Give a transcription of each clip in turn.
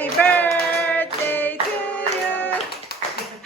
Happy birthday to you.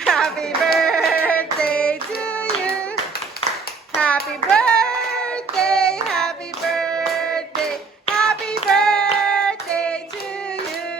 Happy birthday to you. Happy birthday, happy birthday, happy birthday to you.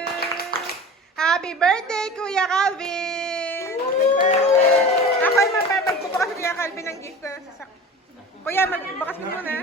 Happy birthday, Kuya Calvin. Happy birthday. Ako ay magbubukas sa Kuya Calvin ng gift sa sasak. Kuya, magbukas mo muna.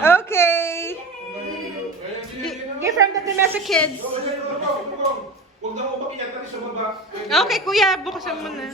Okay. Give from the Timesa kids. Huwag na mo makikita sa baba. Okay, kuya, buksan mo na.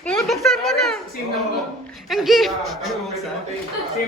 Kuya, buksan mo na. Ang gift.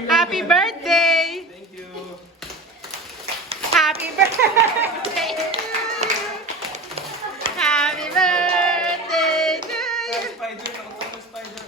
Happy birthday. Thank you. Happy birthday to you. Happy birthday to you. Spider, takot ako spider.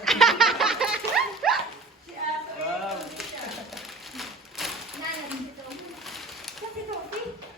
Wow.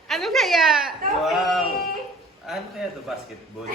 Ano kaya? Wow. Ano kaya to basketball?